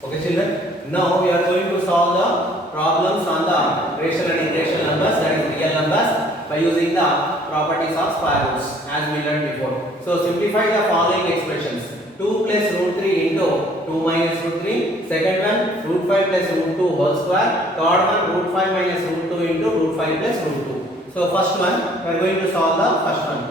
Okay children, now we are going to solve the problems on the rational and irrational numbers, that is real numbers, by using the properties of square roots as we learned before. So simplify the following expressions. 2 plus root 3 into 2 minus root 3. Second one, root 5 plus root 2 whole square. Third one, root 5 minus root 2 into root 5 plus root 2. So first one, we are going to solve the first one.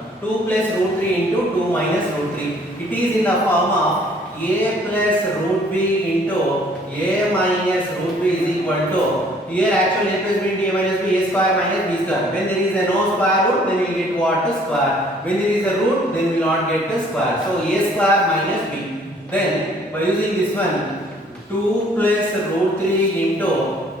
2 plus root 3 into 2 minus root 3. It is in the form of a plus root b into a minus root b is equal to, here actually a plus b into a minus b, a square minus b square. When there is a no square root, then we will get what? Square. When there is a root, then we will not get the square. So a square minus b. Then by using this one, 2 plus root 3 into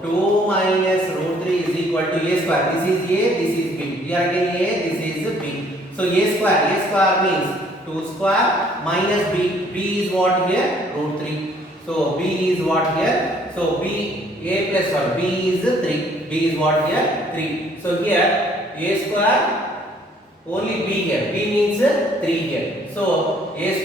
2 minus root 3 is equal to a square. This is a, this is b. Here again a, this is b. So a square means 2 square minus b. B is what here? Root 3. So b is what here? So b, a plus 1. B is 3. B is what here? 3. So here a square, only b here. B means 3 here. So a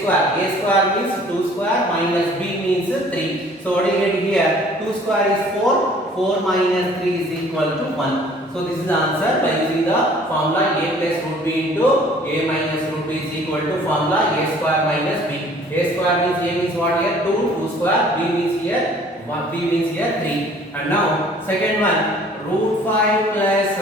square means 2 square minus b means 3. So what do you get here? 2 square is 4. 4 minus 3 is equal to 1. So this is the answer by using the formula a plus root b into a minus root b is equal to formula a square minus b. A square means a means what here? 2. 2 square. B means here 1. B means here 3. And now second one, root 5 plus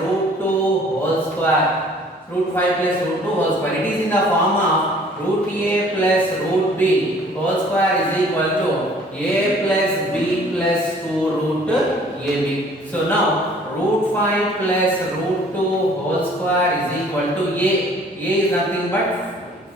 root 2 whole square. Root 5 plus root 2 whole square. It is in the form of root a plus root b whole square is equal to a plus b plus 2 root ab. So now root 5 plus root 2 whole square is equal to a. A is nothing but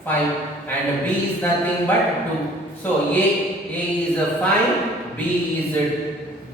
5 and b is nothing but 2. So a is 5, b is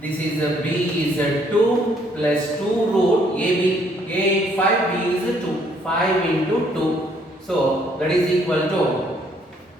this is b is 2 plus 2 root ab. A 5, b is 2. 5 into 2. So that is equal to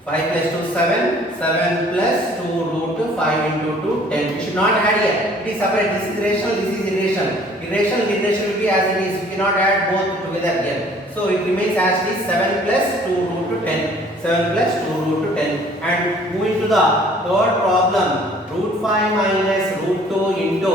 5 plus 2 7, 7 plus 2 root 5 into 2 10. You should not add here. It is separate. This is rational, this is irrational. Irrational and irrational will be as it is. You cannot add both together here. So it remains as it is 7 plus 2 root 10. 7 plus 2 root 10. And moving to the third problem. Root 5 minus root 2 into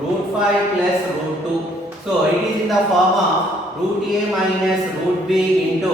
root 5 plus root 2. So it is in the form of root a minus root b into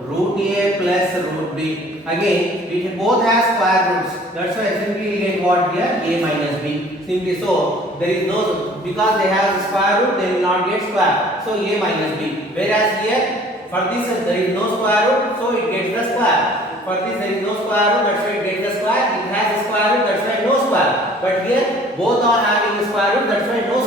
root a plus root b. Again, it both has square roots. That's why simply we get what here? A minus b. Simply so, there is no, because they have square root, they will not get square. So a minus b. Whereas here, for this there is no square root, so it gets the square. For this there is no square root, that's why it gets the square. It has a square root, that's why no square. But here both are having a square root, that's why no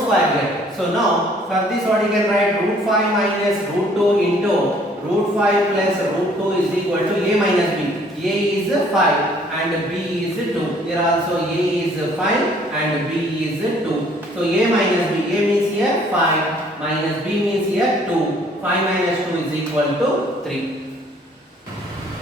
square here. So now for this what you can write, root 5 minus root 2 into root 5 plus root 2 is equal to a minus b. A is 5 and b is 2. Here also a is 5 and b is 2. So a minus b. A means here 5 minus b means here 2. 5 minus 2 is equal to 3.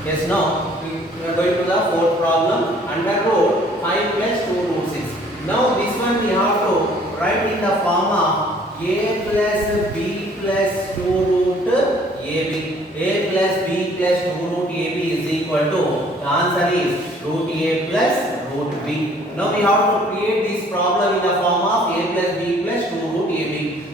Yes, now we are going to the fourth problem. Under root 5 plus 2 root 6. Now this one we have to write in the form of a plus b plus 2 root ab. A plus b plus 2 root ab is equal to, the answer is root a plus root b. Now we have to create this problem in the form of a plus b plus 2 root ab.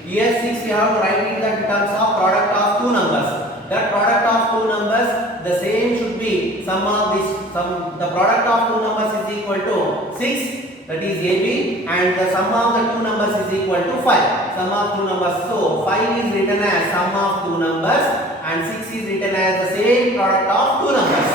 Here 6 we have to write in the terms of product of two numbers. That product of two numbers, the same should be sum of this, the product of two numbers is equal to 6, that is ab, and the sum of the two numbers is equal to 5. Sum of two numbers. So 5 is written as sum of two numbers and 6 is written as the same product of two numbers.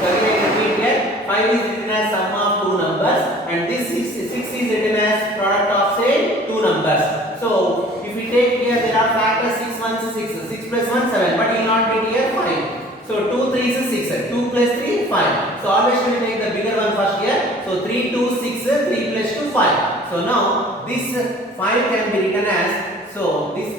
So again I repeat here, 5 is written as sum of two numbers and this 6 is written as product of same two numbers. So if we take here, there are factors 6 1 6, 6 plus 1 7, but you will not get here 5. So 2 3 is 6, 2 plus 3 5. So always we will take the bigger one first here. So 3 2 6, 3 plus 2 5. So now this 5 can be written as, so this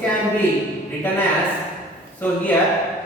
can be written as, so here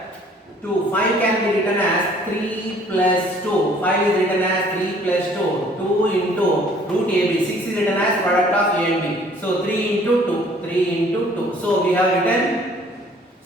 5 can be written as 3 plus 2. 5 is written as 3 plus 2. 2 into root ab. 6 is written as product of a and b. So 3 into 2. 3 into 2. So we have written.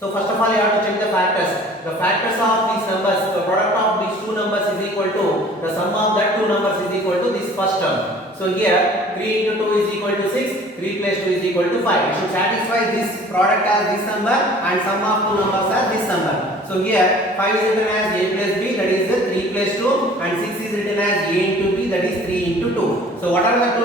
So first of all you have to check the factors. The factors of these numbers, the product of these two numbers is equal to the sum of that two numbers is equal to this first term. So here 3 into 2 is equal to 6, 3 plus 2 is equal to 5. It should satisfy this product as this number and sum of two numbers as this number. So here 5 is written as a plus b, that is 3 plus 2, and 6 is written as a into b, that is 3 into 2. So what are the two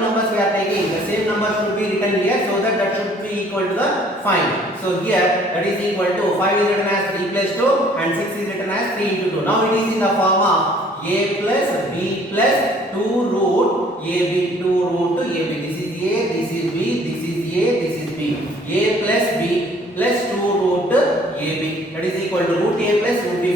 numbers we are taking? The same numbers should be written here, so that should be equal to the 5. So here that is equal to 5 is written as 3 plus 2 and 6 is written as 3 into 2. Now it is in the form of a plus b plus 2 root ab, 2 root to ab. This is a, this is b, this is a, this is b. A plus b plus 2 root ab, that is equal to root a plus root b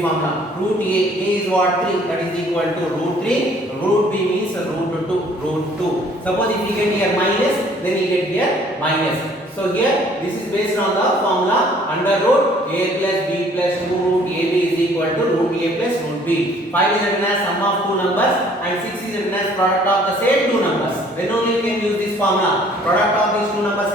formula. Root a is what? 3, that is equal to root 3. Root b means root 2, root 2. Suppose if you get here minus, then you get here minus. So here this is based on the formula under root a plus b plus 2 root ab is equal to root a plus root b. 5 is written as sum of two numbers and 6 is written as product of the same two numbers. Then only you can use this formula. Product of these two numbers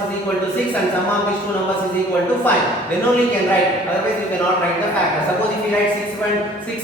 is equal to 6 and sum of these two numbers is equal to 5. Then only you can write. Otherwise you cannot write the factor. Suppose if you write 6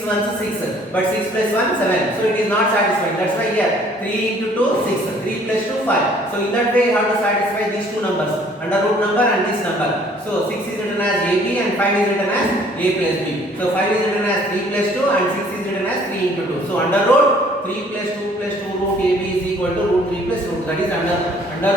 ones 6, but 6 plus 1 7. So it is not satisfied. That's why here 3 into 2 6, 3 plus 2 5. So in that way you have to satisfy these two numbers, under root number and this number. So 6 is written as ab and 5 is written as a plus b. So 5 is written as 3 plus 2 and 6 is written as 3 into 2. So under root 3 plus 2 plus 2 root ab is equal to root 3 plus root. That is under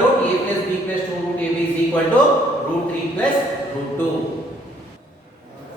root a plus b plus 2 root ab is equal to root 3 plus root 2.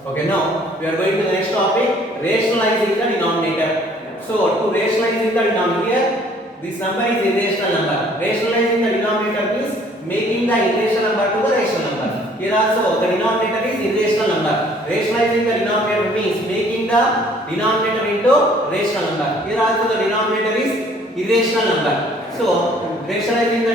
Okay, now we are going to the next topic, rationalizing the denominator. So to rationalizing the denominator, this number is irrational number. Rationalizing the denominator means making the irrational number to the rational number. Here also the denominator is irrational number. Rationalizing the denominator means making the denominator into rational number. Here also the denominator is irrational number. So rationalizing the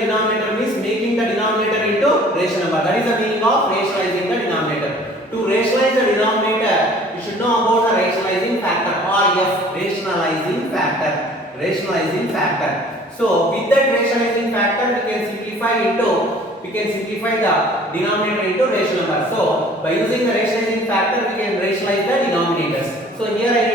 denominator means making the denominator into rational number. That is the meaning of rationalizing the denominator. To rationalize the denominator, you should know about the rationalizing factor, or f, rationalizing factor. Rationalizing factor. So with that rationalizing factor, we can simplify the denominator into rational number. So by using the rationalizing factor, we can rationalize the denominators. So here I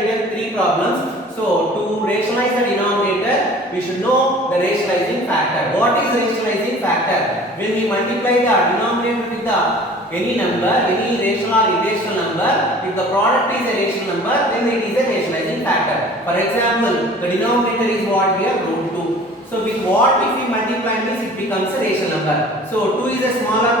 written three problems. So to rationalize the denominator, we should know the rationalizing factor. What is rationalizing factor? When we multiply the denominator with the any number, any rational or irrational number, if the product is a rational number, then it is a rationalizing factor. For example, the denominator is what here? Root 2. So with what if we multiply means it becomes a rational number. So 2 is a smaller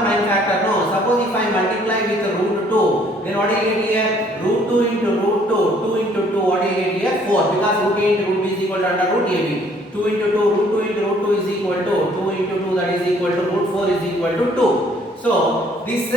prime factor. No, suppose if I multiply with root 2, then what do you get here? Root 2 into root 2, 2 into 2, what do you get here? 4, because root a into root b is equal to under root ab. 2 into 2, root 2 into root 2 is equal to 2 into 2, that is equal to root 4 is equal to 2. So this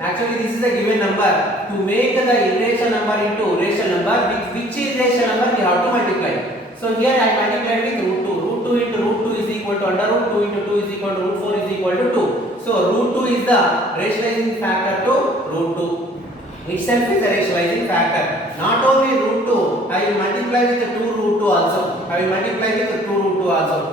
actually this is a given number. To make the irrational number into rational number, with which irrational number we have to multiply. So here I multiplied with root 2. Root 2 into root 2 is equal to under root 2 into 2 is equal to root 4 is equal to 2. So root 2 is the rationalizing factor to root 2. Itself is the rationalizing factor. Not only root 2, I will multiply with the 2 root 2 also. I will multiply with the 2 root 2 also.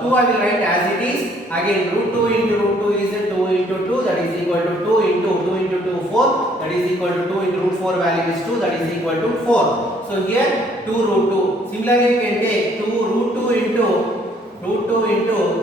2 I will write as it is. Again root 2 into root 2 is 2 into 2, that is equal to 2 into 2 into 2 4, that is equal to 2 into root 4 value is 2, that is equal to 4. So here 2 root 2. Similarly you can take 2 root 2 into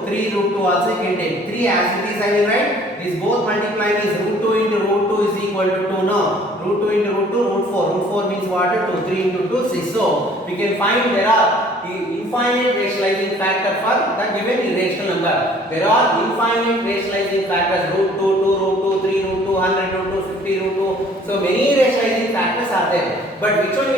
3 root 2 also you can take. 3 as it is I will write. This both multiplying is root 2 into root 2 is equal to 2 now. Root 2 into root 2, root 4. Root 4 means what? 2. 3 into 2, 6. So we can find there are infinite rationalizing factor for the given irrational number. There are infinite rationalizing factors. Root 2, 2 root 2, 3 root 2, 100 root 2, 50 root 2. So many rationalizing factors are there. But which one we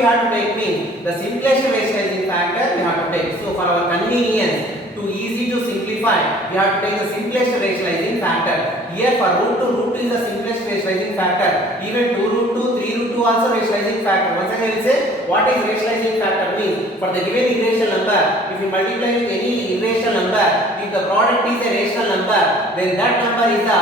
have to take means the simplest rationalizing factor we have to take. So for our convenience, to easy to simplify, we have to take the simplest rationalizing factor. Here for root 2 is the simplest rationalizing factor. Even 2 root 2, 3 root 2 also rationalizing factor. Once again I will say what is rationalizing factor means. For the given irrational number, if you multiply with any irrational number, if the product is a rational number, then that number is the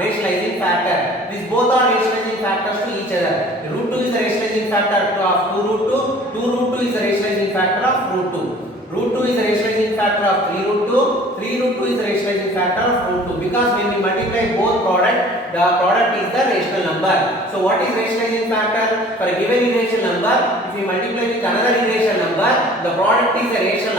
rationalizing factor. These both are rationalizing factors to each other. Root 2 is the rationalizing factor of 2 root 2, 2 root 2 is the rationalizing factor of root 2. Root 2 is the rationalizing factor of 3 root 2, 3 root 2 is the rationalizing factor of root 2. Because when we multiply both product, the product is the rational number. So what is rationalizing factor? For a given irrational number, if we multiply with another irrational number, the product is a rational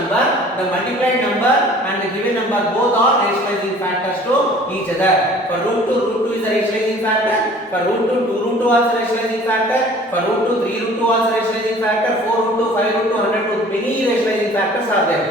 number. The multiplied number and the given number both are rationalizing factors to each other. For root 2 is a rationalizing factor. For root 2, 2 root 2 also rationalizing factor. For root 2, 3 root 2 also rationalizing factor. 4 root 2, 5 root 2, 100 root. Many rationalizing factors are there.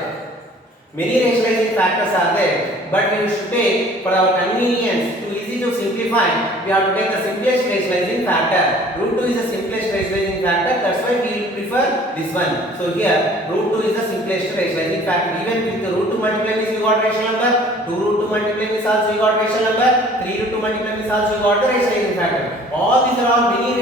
Many rationalizing factors are there, but we should take for our convenience, too easy to simplify, we have to take the simplest rationalizing factor. Root 2 is the simplest rationalizing factor, that's why we prefer this one. So here, root 2 is the simplest rationalizing factor. Even with the root 2 multiply means we got rational number, 2 root 2 multiply means also we got rational number, 3 root 2 multiply means also we got the rationalizing factor. All these are all many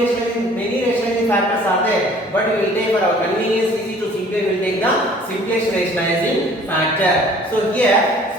rationalizing factors are there, but we will take for our convenience, easy to simplify, we will take the simplest rationalizing factor. So here,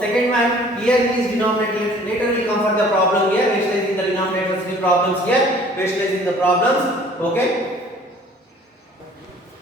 second one, here is denominator. Later we come for the problem here, rationalizing the denominators, the problems here, rationalizing the problems.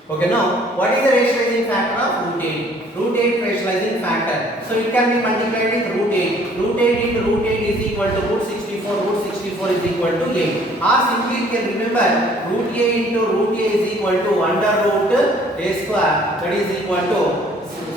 Okay, now what is the rationalizing factor of root 8? Root 8 rationalizing factor. So it can be multiplied with root 8. Root 8 into root 8 is equal to root 64. Root 64 is equal to 8. Or simply you can remember root a into root a is equal to under root a square. That is equal to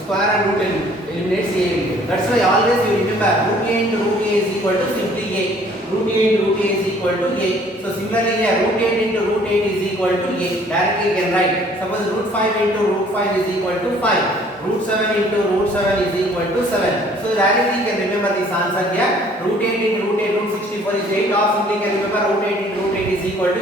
square and root eliminates a. That's why always you remember root a into root a is equal to simply a. Root a into root a is equal to a. So similarly here root 8 into root 8 is equal to a. Directly you can write. Suppose root 5 into root 5 is equal to 5. Root 7 into root 7 is equal to 7. So directly you can remember this answer here. Root 8 into root 8 root 64 is 8. Or simply you can remember root 8 into root 8 is equal to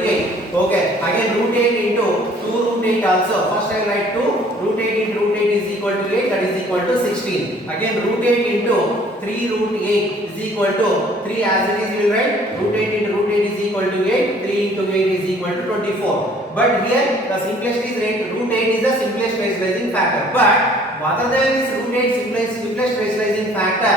8. Okay. Again root 8 into 2 root 8 also. First I will write 2. Root 8 into root 8 is equal to 8. That is equal to 16. Again root 8 into 3 root 8 is equal to 3 as it is you will write. Root 8 into root 8 is equal to 8. 3 into 8 is equal to 24. But here the simplest is root 8 is the simplest rationalizing factor. But other than this root 8 simplest rationalizing factor.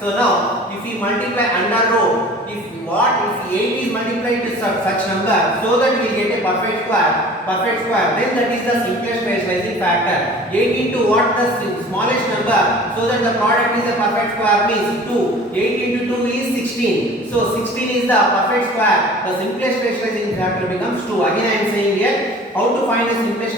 So now if we multiply under row, if 8 is multiplied to such number, so that we will get a perfect square, then that is the simplest rationalizing factor. 8 into what the smallest number, so that the product is a perfect square means 2. 8 into 2 is 16. So 16 is the perfect square. The simplest rationalizing factor becomes 2. Again I am saying here, how to find the simplest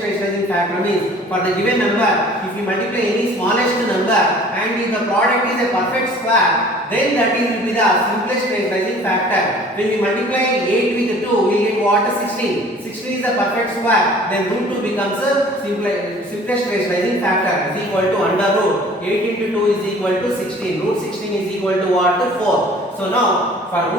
rationalizing factor means for the given number, if we multiply any smallest number and if the product is a perfect square, then that is will be the simplest rationalizing factor. When we multiply 8 with 2, we will get what? 16. 16 is the perfect square. Then root 2 becomes a simplest rationalizing factor is equal to under root 8 into 2 is equal to 16. Root 16 is equal to what? 4. So now for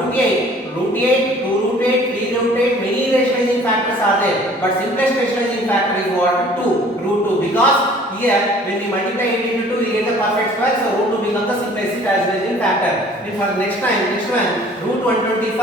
root 8, 2 root 8, 3 root 8, many rationalizing factors are there. But simplest rationalizing factor is what? 2, root 2. Because here when we multiply 8 into 2, we get the perfect square. So root 2 becomes the simplest rationalizing factor. Then for next one, root 125.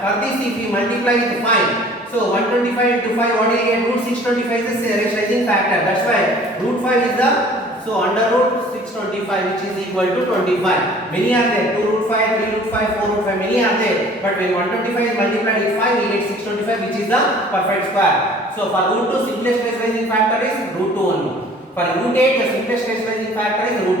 For this if we multiply with 5. So 125 into 5, what do you get? Root 625 is the rationalizing factor. That's why root 5 is the, so under root 625 which is equal to 25. Many are there. 2 root 5, 3 root 5, 4 root 5, many are there. But when 125 is multiplied with 5, we get 625 which is the perfect square. So for root 2, simplest rationalizing factor is root 2 only. For root 8, the simplest rationalizing factor is root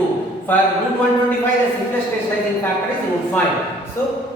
2. For root 125, the simplest rationalizing factor is root 5. So